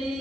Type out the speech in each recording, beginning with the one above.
jadi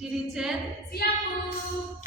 dirijen? Siap, Bu.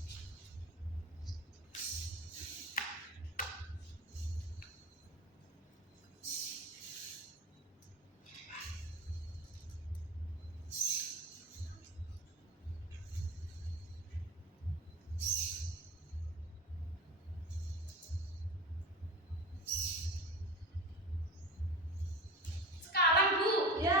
Sekarang, Bu. Ya,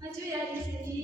maju ya di sini.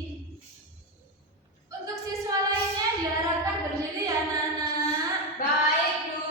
Untuk siswa lainnya diharapkan berdiri ya anak-anak. Baik, Bu.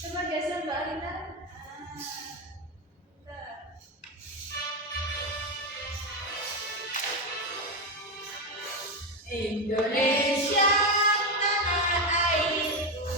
Coba geser Mbak Alina. Indonesia tanah airku,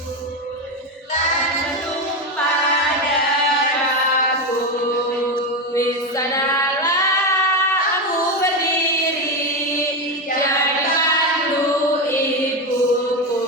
tanah tumpah darahku. Di sanalah aku berdiri, jadikan lu ibuku.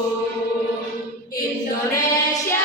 Indonesia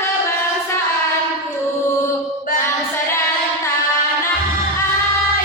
kebangsaanku, bangsa dan tanah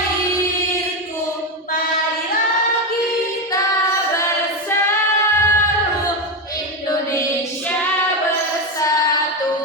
airku. Marilah kita berseru, Indonesia bersatu.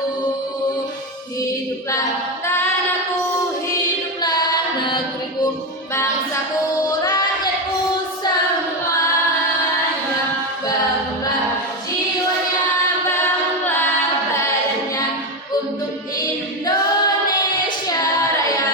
Hiduplah tanahku, hiduplah negeriku, bangsaku, rakyatku semuanya. Bangunlah jiwanya, bangunlah badannya untuk Indonesia Raya.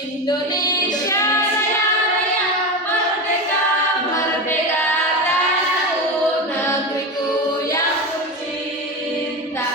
Indonesia Raya, Raya, merdeka, merdeka, tanahku, negeriku yang tercinta.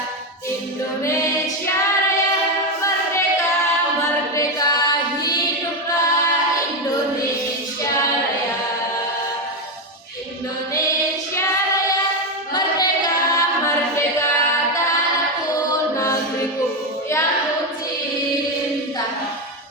Indonesia Raya, merdeka, merdeka, hiduplah Indonesia Raya. Indonesia Raya, merdeka, merdeka, tanahku, negeriku yang tercinta.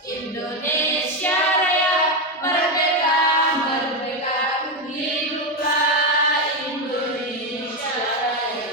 Indonesia Raya, merdeka, merdeka, hiduplah Indonesia Raya.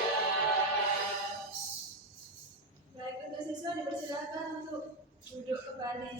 Baik, untuk siswa dipersilakan untuk duduk kembali.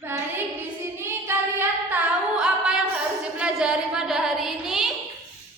Baik, di sini kalian tahu apa yang harus dipelajari pada hari ini?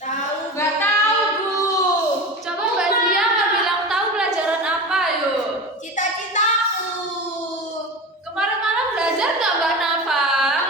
Tahu, Nggak tahu, Bu. Coba Mbak Zia nggak bilang tahu pelajaran apa, yuk. cita-citaku. Kemarin malam belajar nggak Mbak Nafa?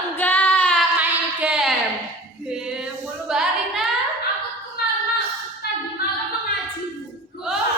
Enggak, main game. Mulu Mbak Arina. Aku kemarin tadi malam mengaji, Bu. Oh,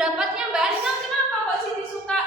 pendapatnya Mbak Arina, kenapa kok Siti suka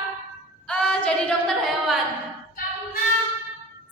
jadi dokter hewan? Karena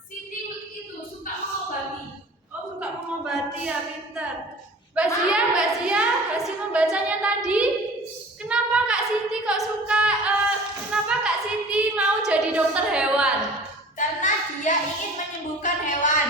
Siti itu suka mengobati. Oh, suka mengobati ya, pintar. Mbak Zia, hasil membacanya tadi, kenapa Kak Siti kok suka, kenapa Kak Siti mau jadi dokter hewan? Karena dia ingin menyembuhkan hewan.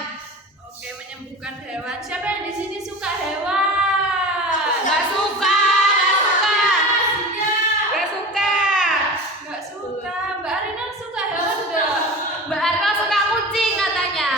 Oke, menyembuhkan hewan. Siapa yang di sini suka hewan? Nggak suka. Nggak suka. Mbak Arina suka hewan nggak? Mbak Arna suka kucing katanya.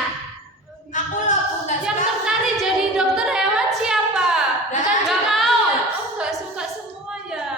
Aku loh nggak Yang suka. tertarik jadi dokter hewan siapa? Nggak Juga. tahu. Oh, nggak suka semua ya.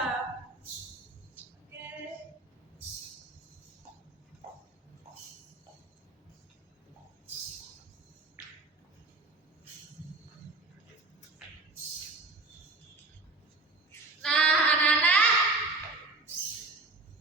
Oke. Nah, anak-anak,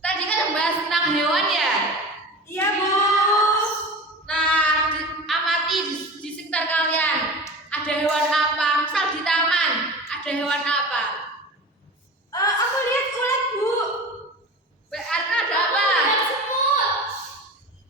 tadi kan membahas tentang hewan ya. Iya, Bu. Nah, amati di sekitar kalian. Ada hewan apa? Misal di taman, ada hewan apa? Aku lihat ulat, Bu. Mbak Arna ada apa? Semut.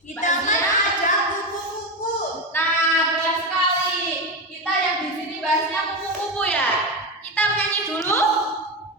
Di taman ada kupu-kupu. Nah, benar sekali. Kita yang di sini bahasnya kupu-kupu ya. Kita menyanyi dulu.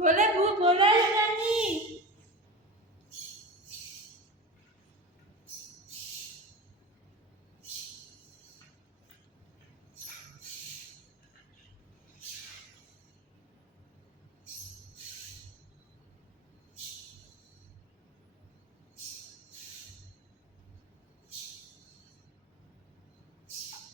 Boleh, Bu, boleh nyanyi.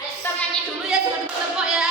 Ayo kita nyanyi dulu ya, jangan tepuk ya.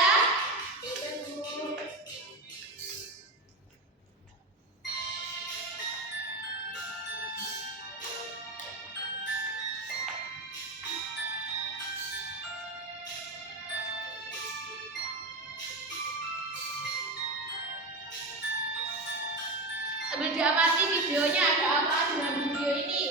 Sambil diamati videonya ada apa dengan video ini.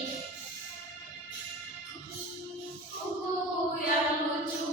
Kuku yang lucu,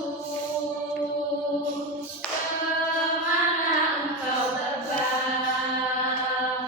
kemana engkau terbang?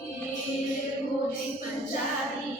Hilir-mudik mencari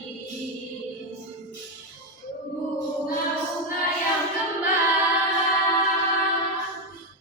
bunga-bunga yang kembang,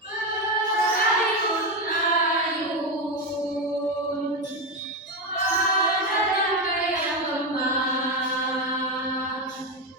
berayun-ayun pada damai yang lemah.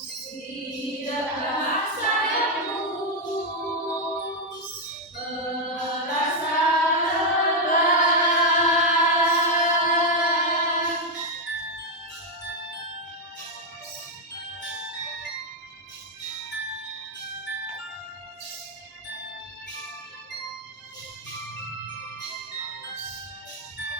Tidakkah sayangmu merasa lelah?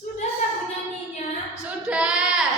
Sudah tak Bu nyanyinya? Sudah.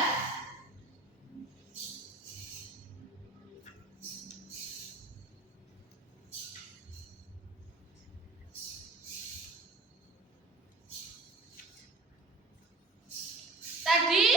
Tadi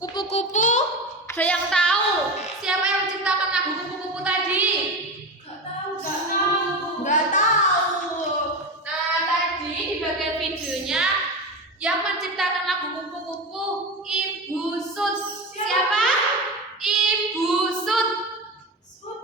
kupu-kupu, ada yang tahu siapa yang menciptakan lagu kupu-kupu tadi? Gak tahu, gak tahu. Nggak tahu. Nah, tadi di bagian videonya yang menciptakan lagu kupu-kupu Ibu Sud. Siapa? Ibu Sud. Sud.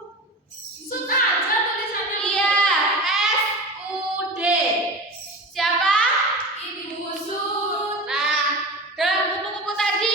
Sud aja tulisannya. Iya, S-U-D. Siapa? Ibu Sud. Nah, dalam kupu-kupu tadi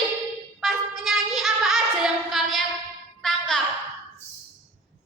pas menyanyi apa aja yang kalian tangkap?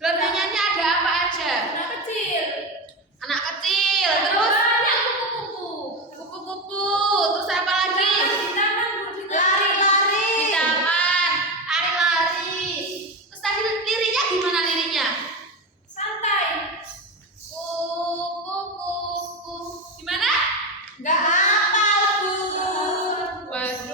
Dalam nyanyiannya ada apa aja? Anak kecil. Anak kecil, terus banyak kupu-kupu. kupu-kupu, terus apa lagi? Di taman, Bu, di taman. Lari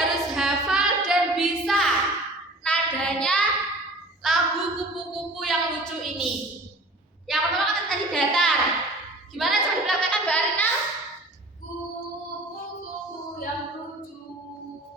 harus hafal dan bisa nadanya lagu kupu-kupu yang lucu ini. Yang pertama kan tadi datar. Gimana coba dipraktekkan Mbak Arina? Kupu-kupu yang lucu.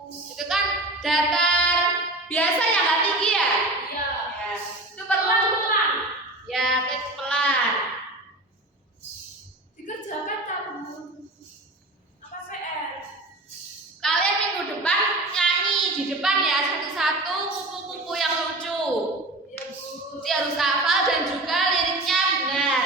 Itu kan datar. Biasa ya nggak tinggi ya? Iya. Ya. Itu pelan. Ya, tes pelan. Dikerjakan kamu. Apa PR? Kalian minggu depan nyanyi di depan ya satu-satu kupu-kupu yang lucu. Iya, Bu. Nanti harus hafal dan juga liriknya benar.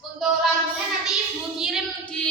Untuk lagunya nanti Ibu kirim di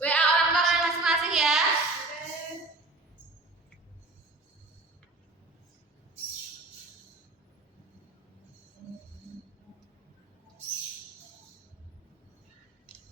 WA orang tua kalian masing-masing ya. Oke.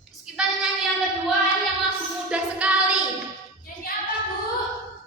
Terus kita nyanyi yang kedua, ini yang lagu mudah sekali. Nyanyi apa, Bu?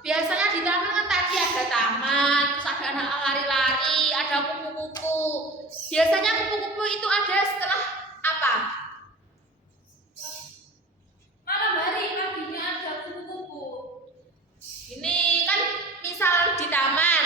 Biasanya di taman kan tadi ada taman, terus ada anak lari-lari, ada kupu-kupu. Biasanya kupu-kupu itu ada setelah apa? Malam hari paginya ada kupu-kupu. Ini kan misal di taman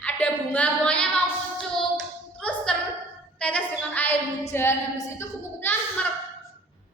ada bunga-bunganya mau muncul, terus tertetes dengan air hujan, habis itu kupu-kupunya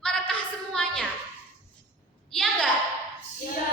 merekah semuanya. Iya enggak? Iya.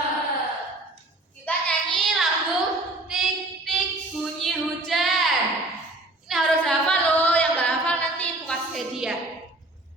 Kita nyanyi lagu tik tik bunyi hujan. Ini harus hafal loh, yang nggak hafal nanti Ibu kasih hadiah.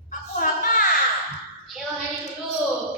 Aku hafal. Ayo nyanyi dulu.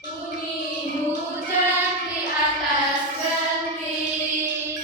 Bunyi hujan di atas genting,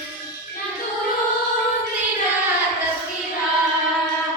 yang turun tidak terkira.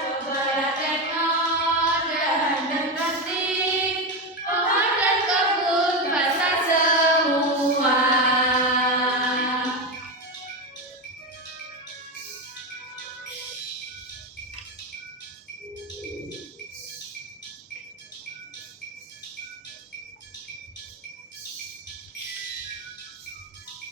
Cobalah tengok dahan dan ranting, pohon dan kebun basah semua.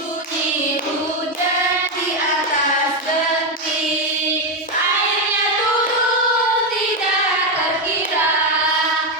Bunyi hujan di atas genting, airnya turun tidak terkira.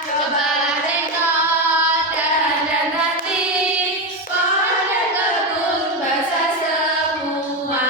Cobalah tengok dahan dan ranting, pohon dan kebun basah semua.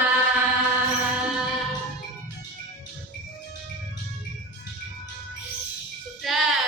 Sudah.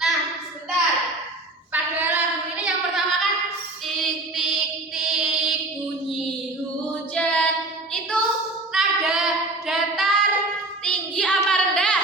Nah, sebentar. Pada lagu ini yang pertama kan tik tik tik bunyi hujan. Itu nada datar, tinggi apa rendah?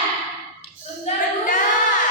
Rendah.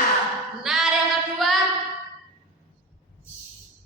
Benar. Yang kedua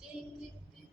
tik tik tik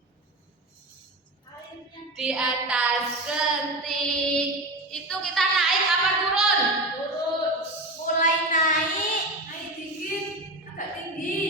di atas genting. Itu kita naik apa turun? Turun. Mulai naik. Naik dikit, agak tinggi.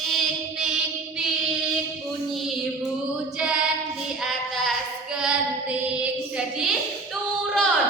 Tik tik tik bunyi hujan di atas genting. Jadi turun.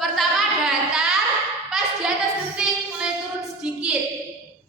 Pertama datar, pas di atas genting mulai turun sedikit.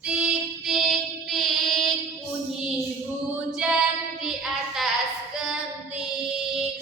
Tik tik tik bunyi hujan di atas genting.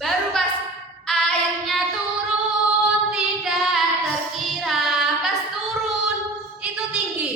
Baru pas airnya turun tidak terkira. Pas turun itu tinggi.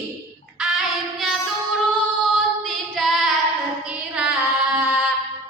Airnya turun tidak terkira.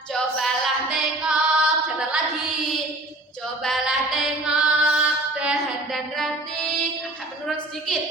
Cobalah tengok, datar lagi. Cobalah tengok dahan dan ranting, agak menurun sedikit.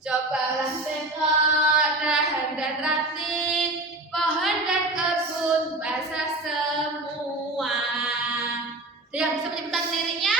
Cobalah tengok dahan dan ranting, pohon dan kebun basah semua. Ada yang bisa menyebutkan liriknya?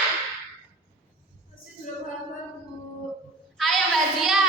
Masih belum hafal, Bu. Ayo Mbak Zia.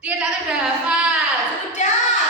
Dia tadi udah hafal. Sudah.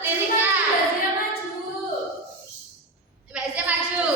Liriknya. Mbak Zia maju. Mbak Zia maju.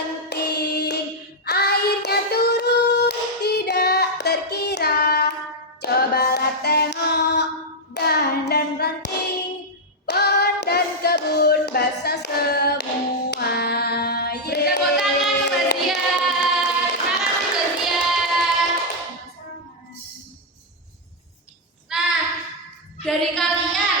Dari kalian,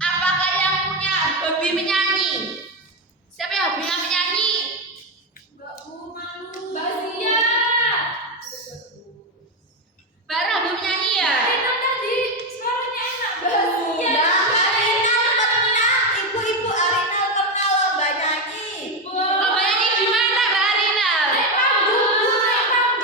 apakah yang punya hobi menyanyi? Siapa yang hobinya menyanyi? Mbak Bu malu. Mbak Zia. Mbak Ra hobi menyanyi ya? Rina tadi suaranya enak. Mbak Zia. Udah, Arina pernah, ibu-ibu Arina pernah lomba nyanyi Lomba nyanyi di mana Mbak Arina?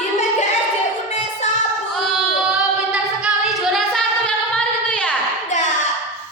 di PGSD UNESA, Bu. Oh, pintar sekali, juara 1 yang kemarin itu ya? Enggak,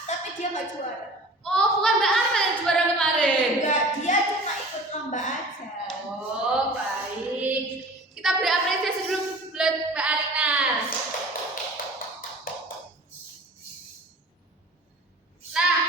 tapi dia nggak juara. Oh, bukan Mbak Arina yang juara kemarin. Enggak, dia cuma ikut lomba aja. Oh, baik. Kita beri apresiasi dulu buat Mbak Arina. Nah,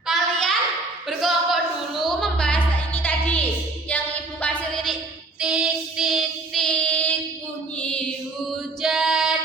kalian berkelompok dulu membahas ini tadi yang Ibu kasih lirik tik tik tik bunyi hujan.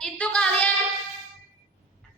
Itu kalian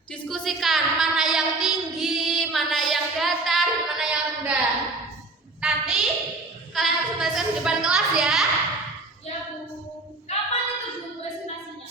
diskusikan mana yang tinggi, mana yang datar, mana yang rendah. Nanti kalian presentasikan di depan kelas ya. Ya Bu. Kapan itu Bu presentasinya?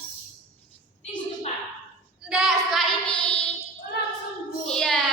Minggu depan. Enggak, setelah ini. Oh, langsung Bu. Iya.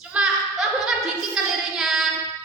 Cuma lagu kan dikit kan liriknya.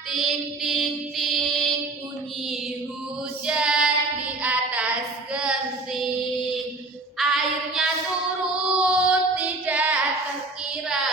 Tik tik tik bunyi hujan di atas genting. Airnya turun tidak terkira.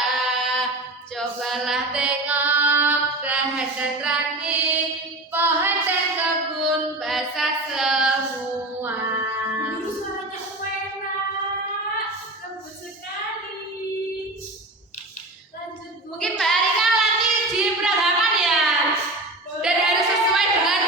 Cobalah tengok dahan dan ranting. Pohon dan kebun basah semua. Guru suaranya enak. Lembut sekali. Lanjut Bu. Mungkin Mbak Arina nanti diperagakan ya. Dan harus sesuai dengan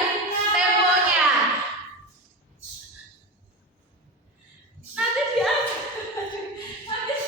temponya. Nanti dia nanti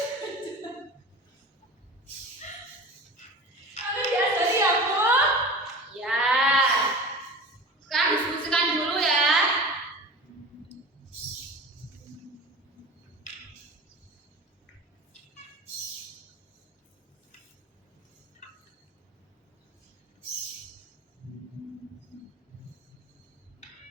diajari ya Bu. Ya. Sekarang diskusikan dulu ya.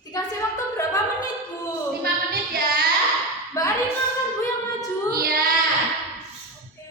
Dikasih waktu berapa menit Bu? 5 menit ya. Mbak Arina kan Bu yang maju. Iya. Oke.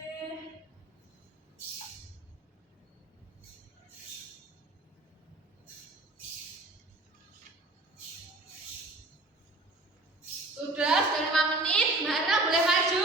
Sudah 5 menit. Mbak Arina boleh maju.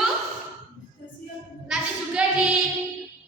Kasih ya Bu. Nanti juga disebutkan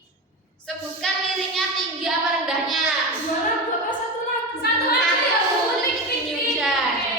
liriknya tinggi apa rendahnya. Dua lagu apa satu lagu? Satu aja ya, Bu. Tik tik Bunyi tik. hujan. Oke.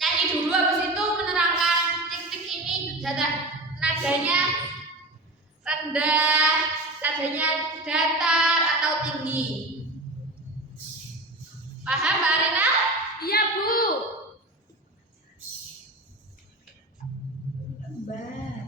Nyanyi dulu habis itu menerangkan tik-tik ini nadanya rendah, nadanya datar atau tinggi. Paham Mbak Arina? Iya Bu. Mbak.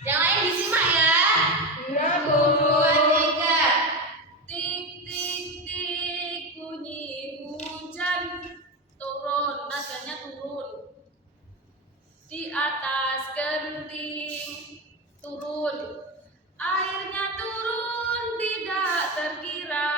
Yang lain disimak ya. Iya, Bu. 2, 3. Tik tik tik bunyi hujan turun, nadanya turun. Di atas genting turun. Airnya turun tidak terkira.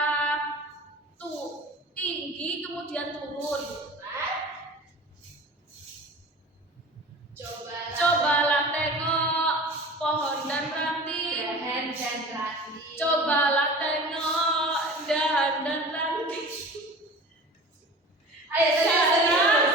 Tuh, tinggi kemudian turun. Cobalah tengok pohon dan ranting. Dahan dan ranting. Cobalah tengok dahan dan ranting. Ayo terus.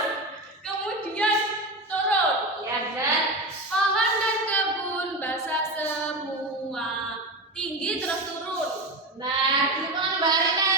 Kemudian turun. Ya kan? Pohon dan kebun basah semua. Tinggi terus turun. Nah, dukungan Mbak Arina.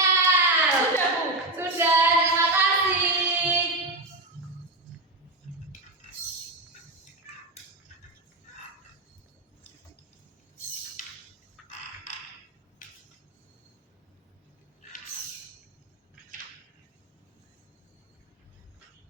Sudah Bu. Sudah, terima kasih.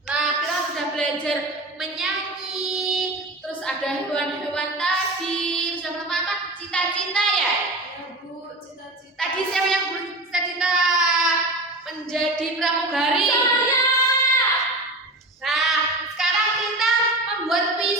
Nah, kita sudah belajar menyanyi, terus ada hewan-hewan tadi, terus yang pertama kan cita-cita ya. Ya Bu, cita-cita. Tadi siapa yang bercita-cita menjadi pramugari? Saya. Nah, sekarang kita membuat puisi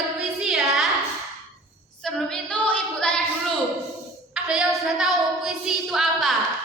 buat puisi ya. Sebelum itu ibu tanya dulu. Ada yang sudah tahu puisi itu apa?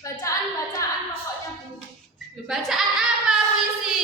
Bacaan pokoknya Bu. Bacaan apa puisi?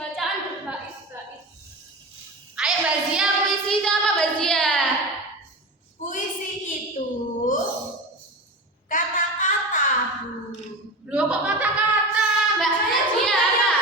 Bacaan berbait-bait. Ayo Bazia, puisi itu apa Bazia? Puisi itu kata-kata, Bu. Loh kok kata-kata? Mbak saya dia apa?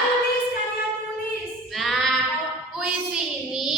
Karya tulis. Nah, puisi ini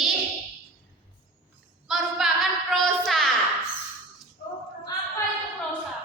merupakan prosa. Apa itu prosa?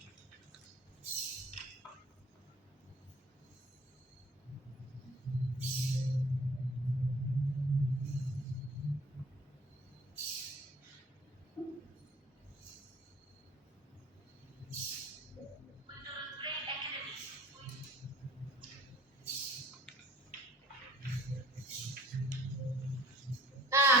Nah,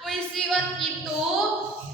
puisi itu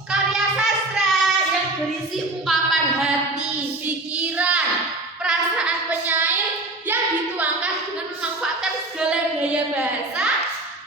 karya sastra yang berisi ungkapan hati, pikiran, perasaan penyair yang dituangkan dengan memanfaatkan segala gaya bahasa,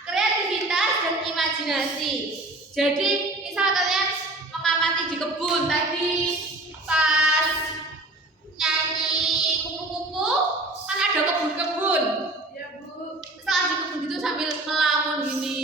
kreativitas, dan imajinasi. Jadi, misal kalian mengamati di kebun tadi pas nyanyi kupu-kupu, kan ada kebun-kebun. Ya Bu. Misal di kebun itu sambil melamun gini,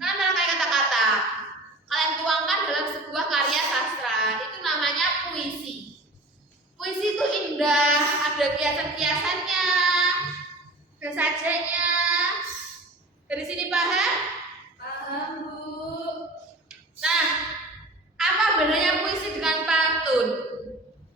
kan kayak kata-kata. Kalian tuangkan dalam sebuah karya sastra, itu namanya puisi. Puisi itu indah, ada kiasan-kiasannya, ada sajanya. Dari sini paham? Paham Bu. Nah, apa bedanya puisi dengan pantun?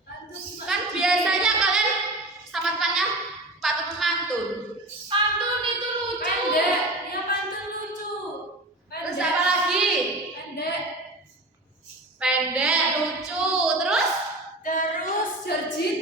Pantun Kan biasanya kalian sama tanya pantun mantun. Pantun itu lucu. Pendek. Ya pantun lucu. Terus apa lagi? Pendek. Pendek, lucu, terus Terus Jorjit.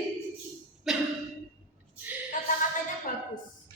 Kata-katanya bagus.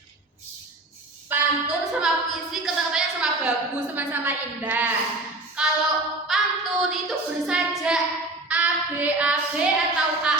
pantun sama puisi kata-katanya sama bagus, sama-sama indah. Kalau pantun itu bersajak A B atau A.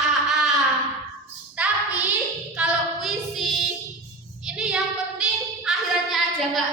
Tapi kalau puisi ini yang penting akhirnya aja, nggak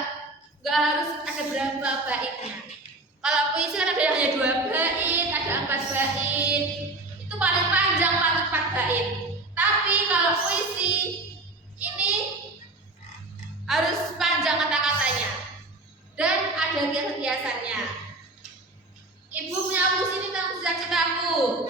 harus ada berapa baitnya. Kalau puisi kan ada yang hanya 2 bait, ada 4 bait. Itu paling panjang 4 bait. Tapi kalau puisi ini harus panjang kata-katanya dan ada kiasan-kiasannya. Ibu punya puisi ini tentang cita-citaku.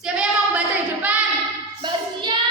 Siapa yang mau baca di depan? Mbak Zia.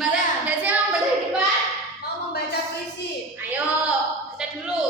Mbak Zia mau baca di depan? Mau membaca puisi. Ayo, baca dulu.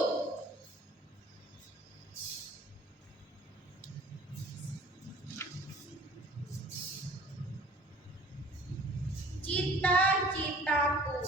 Cita-citaku.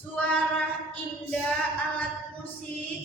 Suara indah alat musik,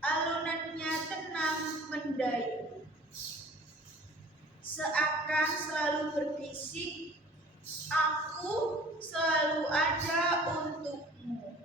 alunannya tenang mendayu, seakan selalu berbisik, aku selalu ada untukmu.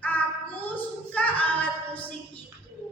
Aku suka alat musik itu,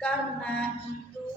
karena itu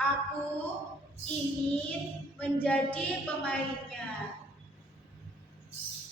aku ingin menjadi pemainnya.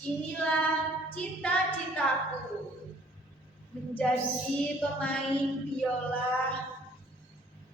Inilah cita-citaku, menjadi pemain biola.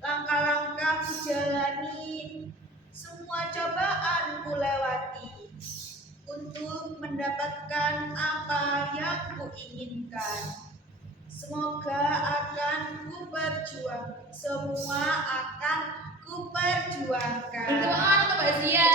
Langkah-langkah ku jalani, semua cobaan ku lewati, untuk mendapatkan apa yang ku inginkan. Semoga akan ku berjuang, semua akan ku perjuangkan. Berdoa untuk Mbak Zia.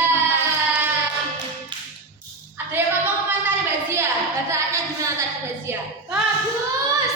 Ada yang ngomong komentari Mbak Zia? Bacaannya gimana tadi Mbak Zia? Bagus.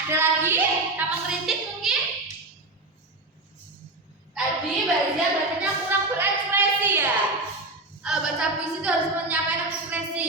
Ada lagi yang mengkritik mungkin? Tadi Mbak Zia bacanya kurang berekspresi ya. Baca puisi itu harus menyampaikan ekspresi.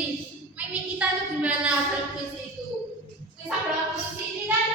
Mimik kita itu gimana dalam puisi itu? Misal dalam puisi ini kan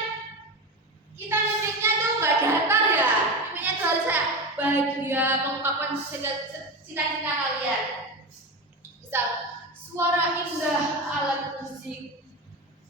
kita mimiknya tuh nggak datar ya. Mimiknya tuh harus kayak bahagia, mengungkapkan cita-cita kalian. Misal, suara indah alat musik,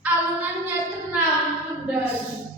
alunannya tenang mendayu,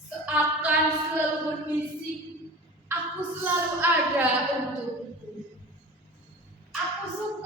seakan selalu berbisik, aku selalu ada untukmu. Aku suka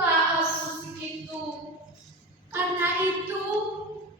Karena itu,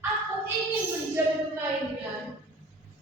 aku ingin menjadi pemainnya.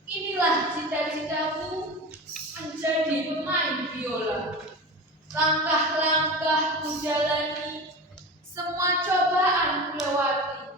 Inilah cita-citaku menjadi pemain biola. Langkah-langkah ku jalani, semua cobaan ku lewati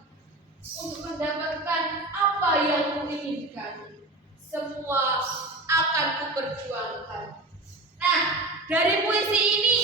untuk mendapatkan apa yang ku inginkan. Semua akan ku perjuangkan. Nah, dari puisi ini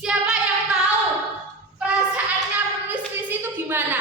siapa yang tahu perasaannya penulis puisi itu gimana?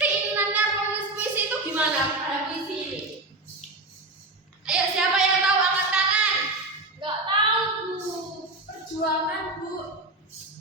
Keinginannya penulis puisi itu gimana pada puisi ini? Ayo, siapa yang tahu angkat tangan? Gak tahu Bu, perjuangan Bu.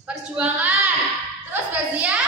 Perjuangan. Terus Bazia?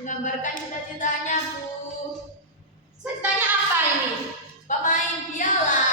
Menggambarkan cita-citanya, Bu. Ceritanya apa ini? Pemain biola.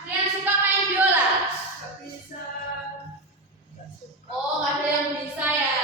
Ada yang suka main biola? Gak bisa. Oh, nggak ada yang bisa ya.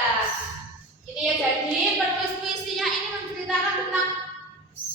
Ini ya, jadi penulis puisinya ini menceritakan tentang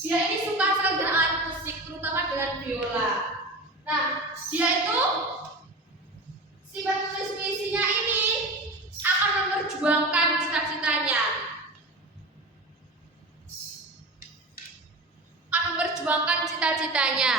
dia ini suka sekali dengan alat musik, terutama dengan biola. Nah, dia itu si penulis puisinya ini akan memperjuangkan cita-citanya. Akan memperjuangkan cita-citanya.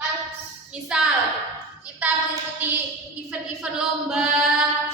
Kan misal kita mengikuti event-event lomba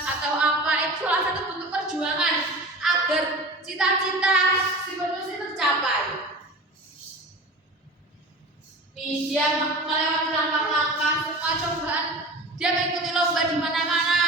atau apa, itu salah satu bentuk perjuangan agar cita-cita si penulis itu tercapai. Nih, dia melewati langkah-langkah semua cobaan, dia mengikuti lomba di mana-mana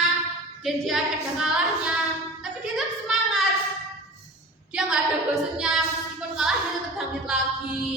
dan dia ada kalahnya, tapi dia tetap semangat. Dia nggak ada bosannya, meskipun kalah dia tetap bangkit lagi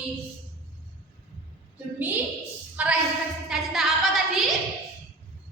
demi meraih cita-cita apa tadi?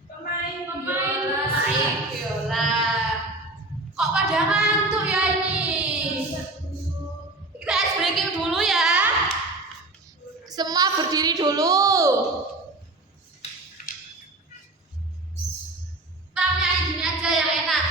Pemain Biola. Kok pada ngantuk ya ini? Kita ice breaking dulu ya. Semua berdiri dulu. Tamnya gini aja yang enak.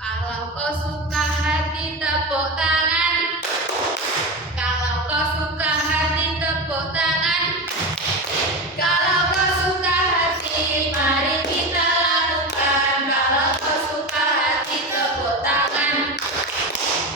Kalau kau suka hati tepuk tangan. Kalau kau suka hati tepuk tangan. Kalau kau suka hati, mari kita lakukan. Kalau kau suka hati, tepuk tangan.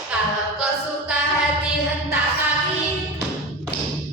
Kalau kau suka hati, hentak kaki.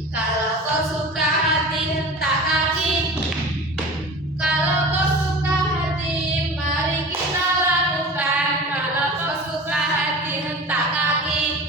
Kalau kau suka hati, hentak kaki. Kalau kau suka hati, mari kita lakukan. Kalau kau suka hati, hentak kaki.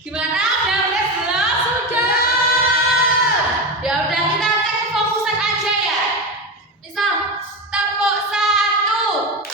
Gimana? Udah belum? Sudah. Ya udah, kita cek fokusan aja ya. Misal tepuk 1,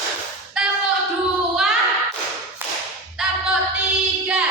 tepuk 2, tepuk 3.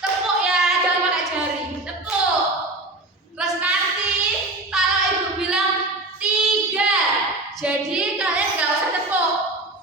Tepuk ya, jangan pakai jari. Tepuk. Terus nanti kalau ibu bilang 3, jadi kalian nggak usah tepuk.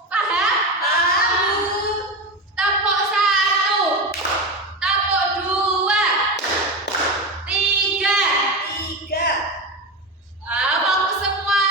Paham? Paham, Bu. Tepuk 1, tepuk 2, 3. 3. Bagus semua.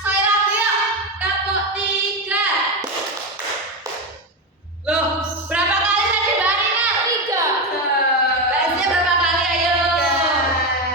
Saya lagi yuk. Tepuk 3. Loh, berapa kali tadi Mbak Nina? 3. Bazia berapa kali? Ayo.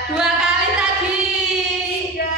2 kali tadi. 3.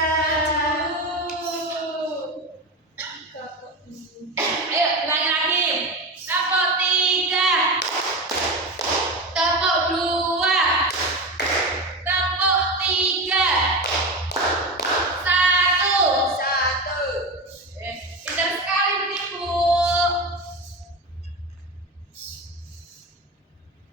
Ayo, ulangi lagi. Tepuk 3. Tepuk 2. Tepuk 3. 1. Pintar sekali nih, Bu.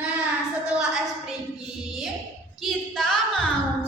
Nah, setelah ice breaking, kita mau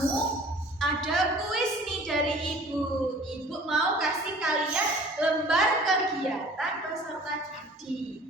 ada kuis nih dari Ibu. Ibu mau kasih kalian lembar kegiatan peserta jadi.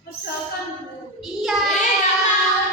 Misalkan Bu. Iya. nggak mau.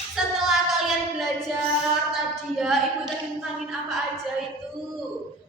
Setelah kalian belajar tadi ya, Ibu tadi tentangin apa aja itu.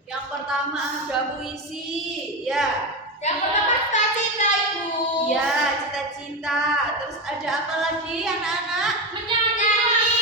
Yang pertama ada puisi, ya. Yang pertama cita-cita, Ibu. Iya, cita-cita. Terus ada apa lagi anak-anak? Menyanyi.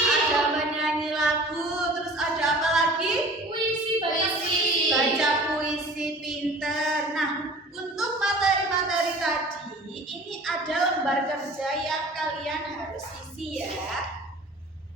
Ada menyanyi lagu. Terus ada apa lagi? ini ada lembar kerja yang kalian harus isi ya.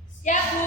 Siap, Bu.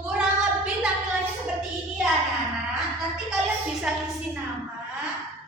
Kurang lebih tampilannya seperti ini ya anak-anak. Nanti kalian bisa isi nama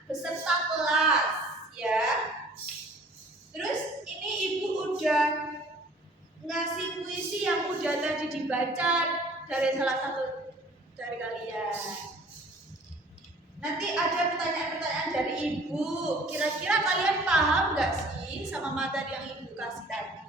beserta kelas ya. Terus ini ibu udah ngasih puisi yang udah tadi dibaca dari salah satu dari kalian. Nanti ada pertanyaan-pertanyaan dari ibu. Kira-kira kalian paham nggak sih sama materi yang ibu kasih tadi?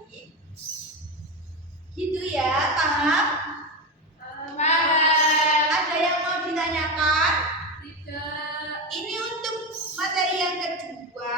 Gitu ya, paham? Paham. Ada yang mau ditanyakan? Tidak. Ini untuk materi yang kedua.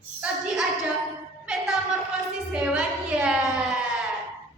Tadi ada metamorfosis hewan ya.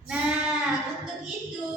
Nah, untuk itu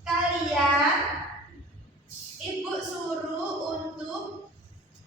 kalian ibu suruh untuk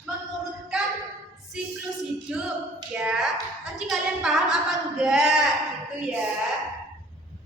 mengurutkan siklus hidup ya. Nanti kalian paham apa enggak gitu ya.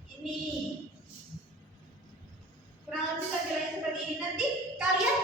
Ini kurang lebih tampilannya seperti ini. Nanti kalian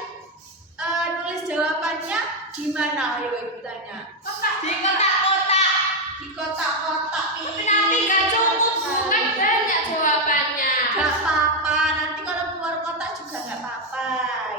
nulis jawabannya di mana? Ayo ibu tanya. Di kotak-kotak. Di kotak-kotak ini. Tapi nanti nggak cukup, Bu. Kan banyak jawabannya. Gak apa-apa. Nanti kalau keluar kotak juga gak apa-apa.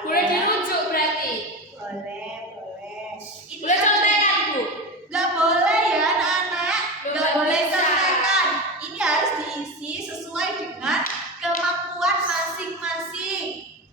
Boleh dirujuk berarti. Boleh, boleh. Ini Boleh ada- contekan, Bu. Gak boleh ya anak-anak. Loh, Gak nggak boleh bisa. contekan. Ini harus diisi sesuai dengan kemampuan masing-masing.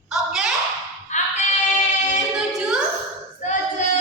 Oke? Oke. Setuju? Setuju.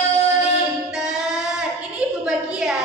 Pinter. Ini ibu bagi ya.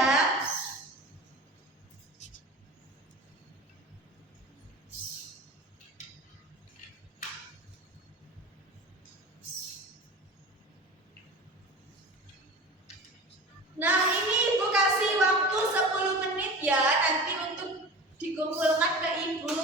Nah, ini ibu kasih waktu 10 menit ya nanti untuk dikumpulkan ke ibu.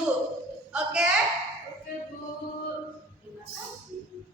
Oke? Oke, Bu. Terima kasih.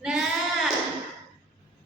Nah,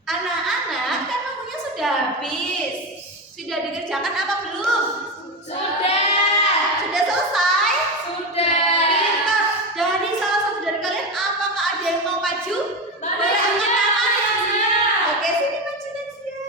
anak-anak kan waktunya sudah habis. Sudah dikerjakan apa belum? Sudah. Sudah selesai? Sudah. Pintar. Dari salah satu dari kalian, apakah ada yang mau maju? Boleh angkat tangannya. Oke, sini maju Nadia.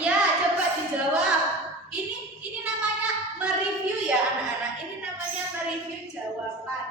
Ya, coba dijawab. Ini namanya mereview ya anak-anak. Ini namanya mereview jawaban.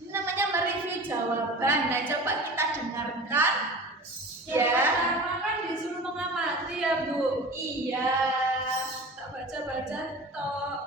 Ini namanya mereview jawaban. Nah, coba kita dengarkan. Yang Ya. pertama kan disuruh mengamati ya, Bu. Iya. Tak baca-baca tok.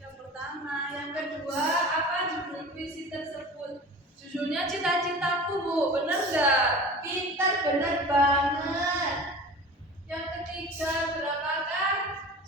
Yang pertama, yang kedua, apa judul puisi tersebut? Judulnya Cita-citaku, Bu. Bener nggak? Pintar, benar banget. Yang ketiga, berapakah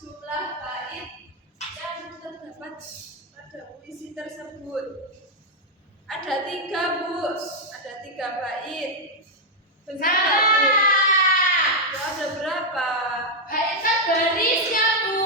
jumlah bait yang terdapat pada puisi tersebut? Ada 3, Bu. Ada 3 bait. Benar nggak, Bu? Salah. Ya, ada berapa? Baiknya barisnya, Bu.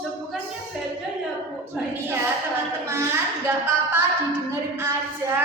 Loh, bukannya beda ya, Bu? Bait Ini sama ya bait. teman-teman, nggak apa-apa didengerin aja.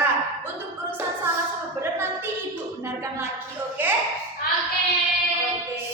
Untuk urusan salah sama benar nanti ibu benarkan lagi, oke? Oke. Oke.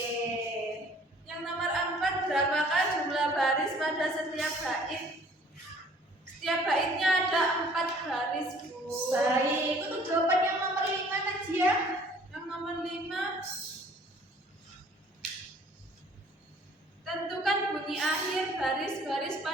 Yang nomor 4, berapakah jumlah baris pada setiap bait? Setiap baitnya ada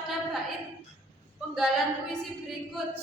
pada bait penggalan puisi berikut.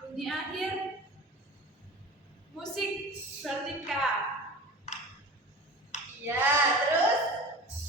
Bunyi akhir musik berarti K. Iya, terus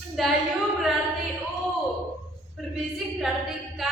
Mendayu berarti U. Berbisik berarti K.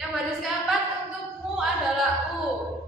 Yang baris keempat untukmu adalah U.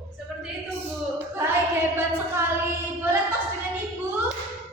Seperti itu, Bu. baik, hebat sekali. Boleh tos dengan Ibu?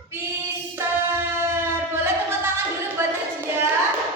Pinter. Boleh tepuk tangan dulu buat Najia.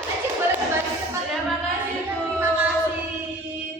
Najia boleh kembali ke tempat. Terima kasih, Bu. Terima kasih.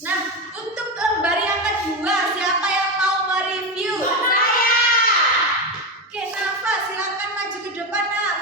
Nah, untuk lembar yang kedua, siapa yang mau mereview? Saya. Oke, Nafa, silakan maju ke depan, Naf.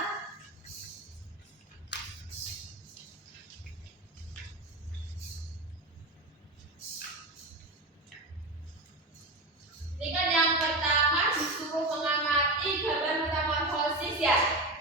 Ini kan yang pertama disuruh mengamati gambar metamorfosis ya.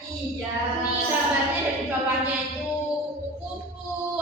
Iya. Ini gambarnya dari bawahnya itu kupu-kupu,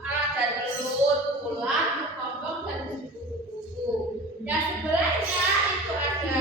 alat dan telur, ular, kepompong dan kupu-kupu. Yang sebelahnya itu ada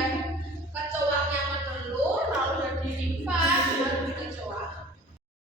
kecoak yang menelur, lalu ada nimfa dengan kecoak.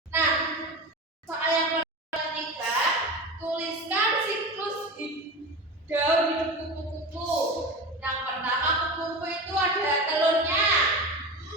Nah, soal yang ketiga, tuliskan siklus daun hidup kupu-kupu. Yang pertama, kupu-kupu itu ada telurnya.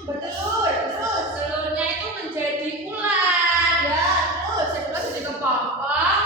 Bertelur. Terus. Telurnya itu menjadi ular. Ya, terus. Kedua jadi kepompong.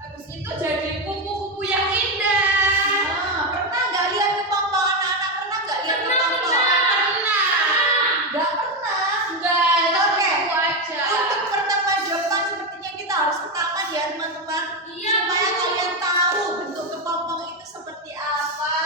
Habis itu jadi kupu-kupu yang indah. Nah, pernah nggak lihat kepompong anak-anak? Pernah nggak lihat kepompong? Nggak pernah. Enggak, Oke. kupu aja. Untuk pertemanan sepertinya kita harus ke taman ya teman-teman. Iya, Supaya Bu. kalian tahu bentuk kepompong itu seperti apa.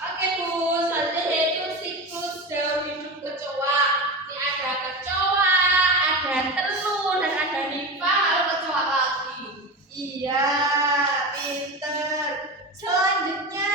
Oke Bu, selanjutnya yaitu siklus daun hidup kecoa. Ini ada kecoa, ada telur, dan ada nimfa, lalu kecoa lagi. Iya, pinter. Selanjutnya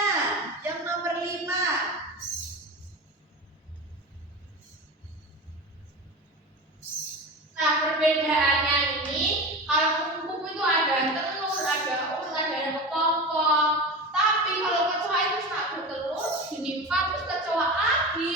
yang nomor 5. Nah, perbedaannya ini, kalau kupu-kupu itu ada telur, ada ular, ada kepompong. Tapi kalau kecoa itu tak bertelur, di nimfa terus kecoa lagi.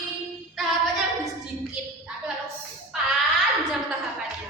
Tahapannya lebih sedikit, tapi kalau panjang tahapannya.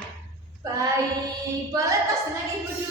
Baik, boleh tos dengan Ibu dulu.